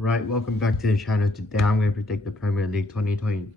Right, welcome back to the channel. Today I'm going to predict the Premier League 2020.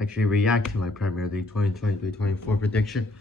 Actually, react to my Premier League 2023-24 prediction.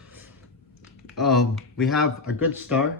We have a good start,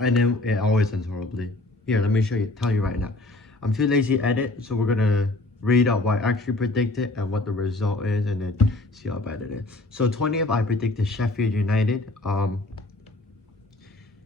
and then it always ends horribly. Here, let me tell you right now. I'm too lazy to edit, so we're gonna read out what I actually predicted and what the result is, and then see how bad it is. So 20th, I predicted Sheffield United.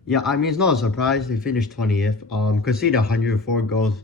Yeah, I mean, it's not a surprise. They finished 20th. Conceded 104 goals.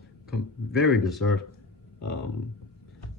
Very deserved.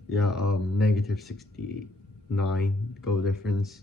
Negative 69 goal difference.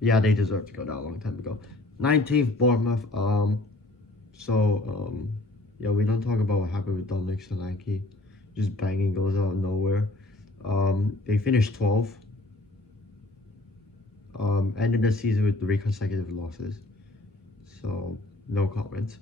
Yeah, they deserved to go down a long time ago. 19th, Bournemouth. Yeah, we don't talk about what happened with Dominic Solanke. Just banging goals out of nowhere. They finished 12th. Ended the season with 3 consecutive losses. So, no comments.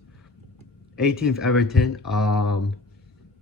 18th, Everton.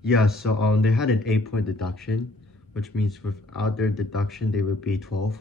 They had an 8-point deduction, which means without their deduction, they would be 12.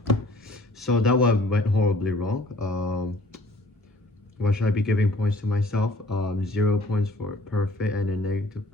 So that one went horribly wrong. What should I be giving points to myself? 0 points for perfect and then negative.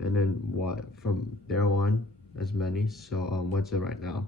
And then what from there on, as many. So what's it right now?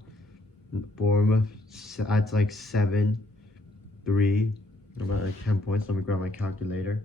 Bournemouth, that's like 7, 3. About like 10 points. Let me grab my calculator.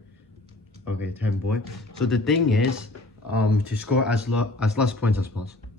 Okay, 10 points. So the thing is, to score as less points as possible.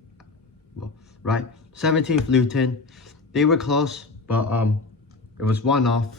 Right? 17th, Luton. They were close, but it was one off.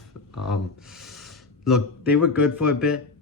Look, they were good for a bit,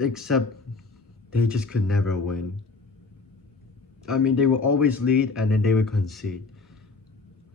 except they just could never win. I mean, they will always lead and then they would concede.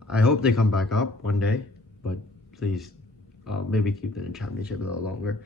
I hope they come back up one day, but please, maybe keep them in the championship a little longer.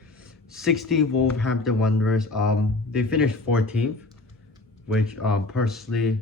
16th, Wolverhampton Wanderers. They finished 14th, which personally,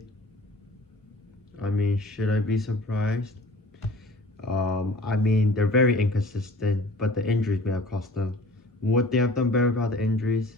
I mean, should I be surprised? I mean, they're very inconsistent, but the injuries may have cost them. Would they have done better without the injuries?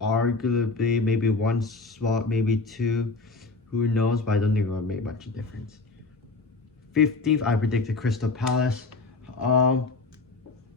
Arguably, maybe 1 spot, maybe 2. Who knows? But I don't think it will make much difference. 15th, I predicted Crystal Palace.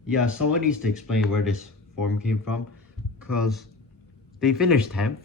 Yeah, someone needs to explain where this form came from, because they finished 10th.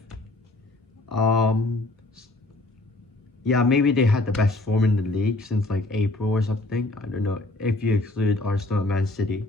Yeah, maybe they had the best form in the league since like April or something. I don't know. If you exclude Arsenal and Man City,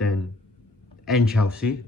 and Chelsea,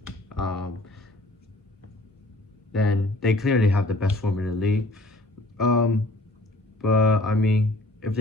then they clearly have the best form in the league. But I mean, if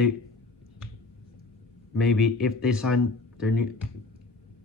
they signed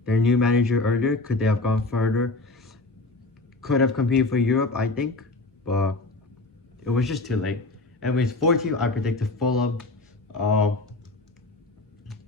their new manager earlier, could they have gone further? Could have competed for Europe, I think, but it was just too late. Anyways, 14th, I predicted Fulham.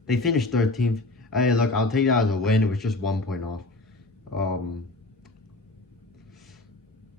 They finished 13th. Hey, look, I'll take that as a win. It was just 1 point off.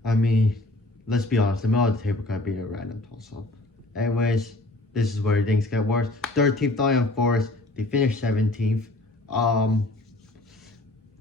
I mean, let's be honest, the middle of the table could be a random toss-up. Anyways, this is where things get worse. 13th, Nottingham Forest. They finished 17th.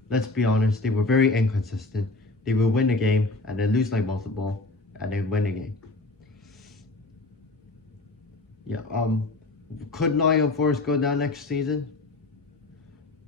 Let's be honest, they were very inconsistent. They will win the game and then lose like multiple and then win the game. Yeah, could Nottingham Forest go down next season?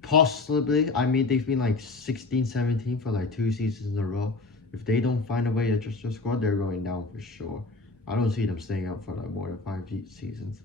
Possibly. I mean, they've been like 16, 17 for like 2 seasons in a row. If they don't find a way to just squad, they're going down for sure. I don't see them staying up for like more than 5 seasons.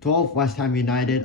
12th, West Ham United.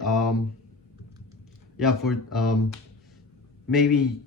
Maybe,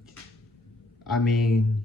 I mean,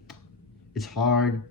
it's hard.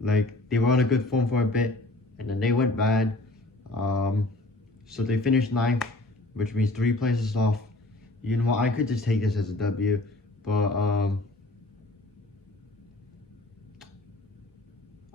Like, they were on a good form for a bit, and then they went bad. So they finished 9th, which means 3 places off. You know what, I could just take this as a W, but,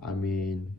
I mean,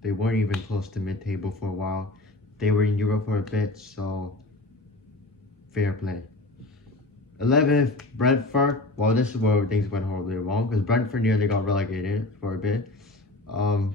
they weren't even close to mid-table for a while. They were in Europe for a bit, so fair play. 11th, Brentford. Well, this is where things went horribly wrong, because Brentford nearly got relegated for a bit. Got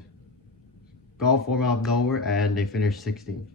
form out of nowhere, and they finished 16th.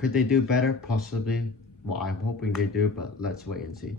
Could they do better? Possibly. Well, I'm hoping they do, but let's wait and see.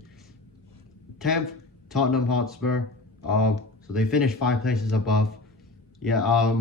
10th, Tottenham Hotspur. So they finished 5 places above. Yeah, I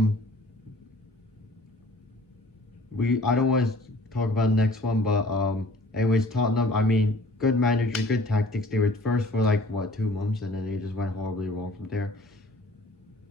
don't want to talk about the next one, but anyways, Tottenham, I mean, good manager, good tactics. They were first for like, what, 2 months, and then they just went horribly wrong from there.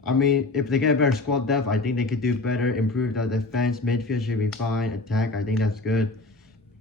I mean, if they get a better squad depth, I think they could do better, improve their defense. Midfield should be fine. Attack, I think that's good.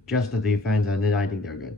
Just the defense, and then I think they're good.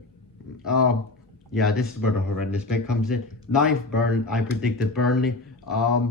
Yeah, this is where the horrendous pick comes in. Ninth, I predicted Burnley.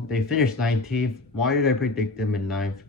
They finished 19th. Why did I predict them in 9th?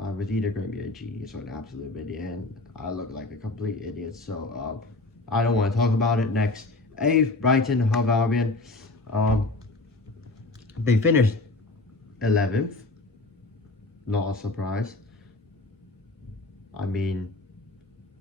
I was either going to be a genius or an absolute idiot, and I look like a complete idiot. So, I don't want to talk about it. Next, 8th, Brighton Hove Albion. They finished 11th. Not a surprise. I mean,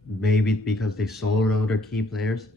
maybe because they sold all their key players,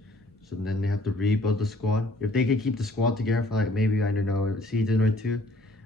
so then they have to rebuild the squad. If they could keep the squad together for like maybe, I don't know, a season or two,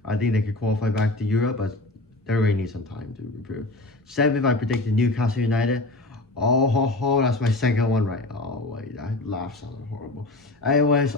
I think they could qualify back to Europe, but they really need some time to improve. 7th, I predicted Newcastle United. Oh, that's my second one right. Oh wait, that laugh sounded horrible. Anyways,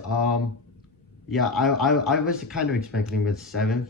yeah, I was kind of expecting with 7th.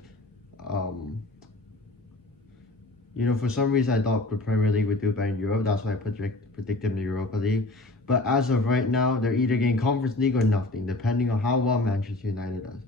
You know, for some reason I thought the Premier League would do better in Europe. That's why I predicted the Europa League. But as of right now, they're either getting Conference League or nothing, depending on how well Manchester United does.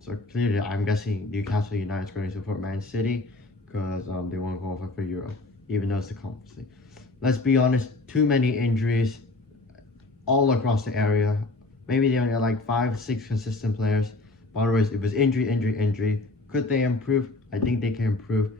So clearly, I'm guessing Newcastle United is going to support Man City because they won't qualify for Europe, even though it's the Conference League. Let's be honest, too many injuries all across the area. Maybe they only have like 5-6 consistent players. But otherwise, it was injury. Could they improve? I think they can improve.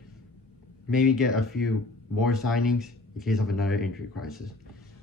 Maybe get a few more signings in case of another injury crisis.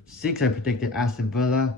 6, I predicted Aston Villa.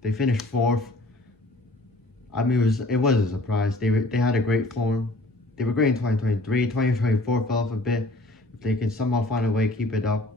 They finished 4th. I mean, it was a surprise. They had a great form. They were great in 2023. 2024 fell off a bit. If they can somehow find a way to keep it up,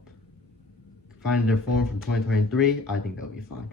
find their form from 2023, I think they'll be fine.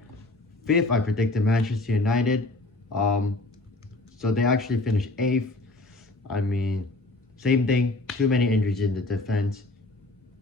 5th, I predicted Manchester United. So they actually finished 8th. I mean, same thing. Too many injuries in the defense.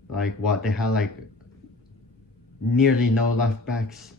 Like what? They had like nearly no left backs.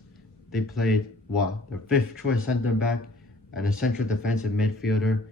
They played what? Their 5th choice centre back and a central defensive midfielder.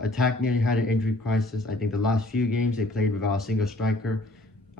Attack nearly had an injury crisis. I think the last few games they played without a single striker.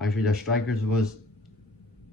Actually, their strikers was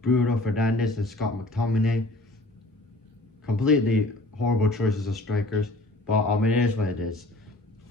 Bruno Fernandes and Scott McTominay. Completely horrible choices of strikers, but it is what it is.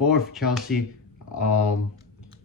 4th, Chelsea.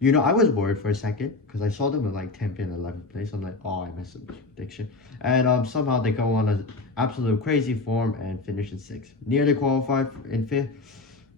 You know, I was worried for a second because I saw them in like 10th and 11th place. I'm like, oh, I missed a prediction. And somehow they go on an absolute crazy form and finish in 6th. Nearly qualified in 5th,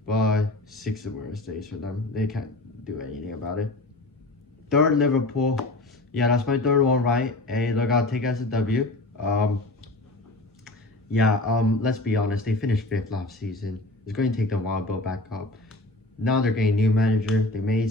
but 6th is the worst days for them. They can't do anything about it. 3rd, Liverpool. Yeah, that's my 3rd one, right? Hey, look, I'll take it as a W. Let's be honest. They finished 5th last season. It's going to take them a while to build back up. Now they're getting a new manager. They may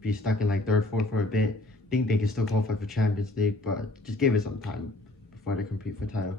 be stuck in like 3rd, 4th for a bit. Think they can still qualify for Champions League, but just give it some time before they compete for title.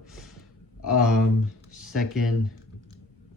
2nd,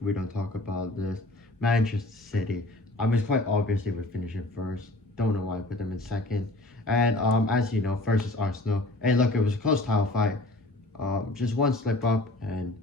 we don't talk about this. Manchester City. I mean, it's quite obvious they were finishing 1st. Don't know why I put them in 2nd. And as you know, 1st is Arsenal. And look, it was a close title fight. Just one slip up, and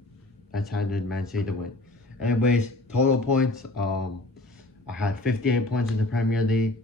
that's handed Man City the win. Anyways, total points. I had 58 points in the Premier League.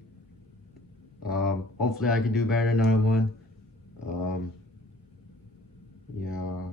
Hopefully I can do better than another one. Yeah.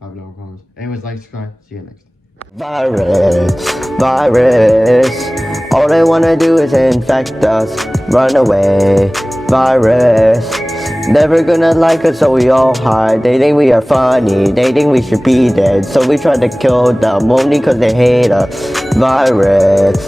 I have no problems. Anyways, like, subscribe. See you next. Virus. All they wanna do is infect us. Run away. Virus. Never gonna like us, so we all hide. They think we are funny, they think we should be dead, so we try to kill them only cause they hate us. Virus.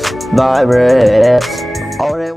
All they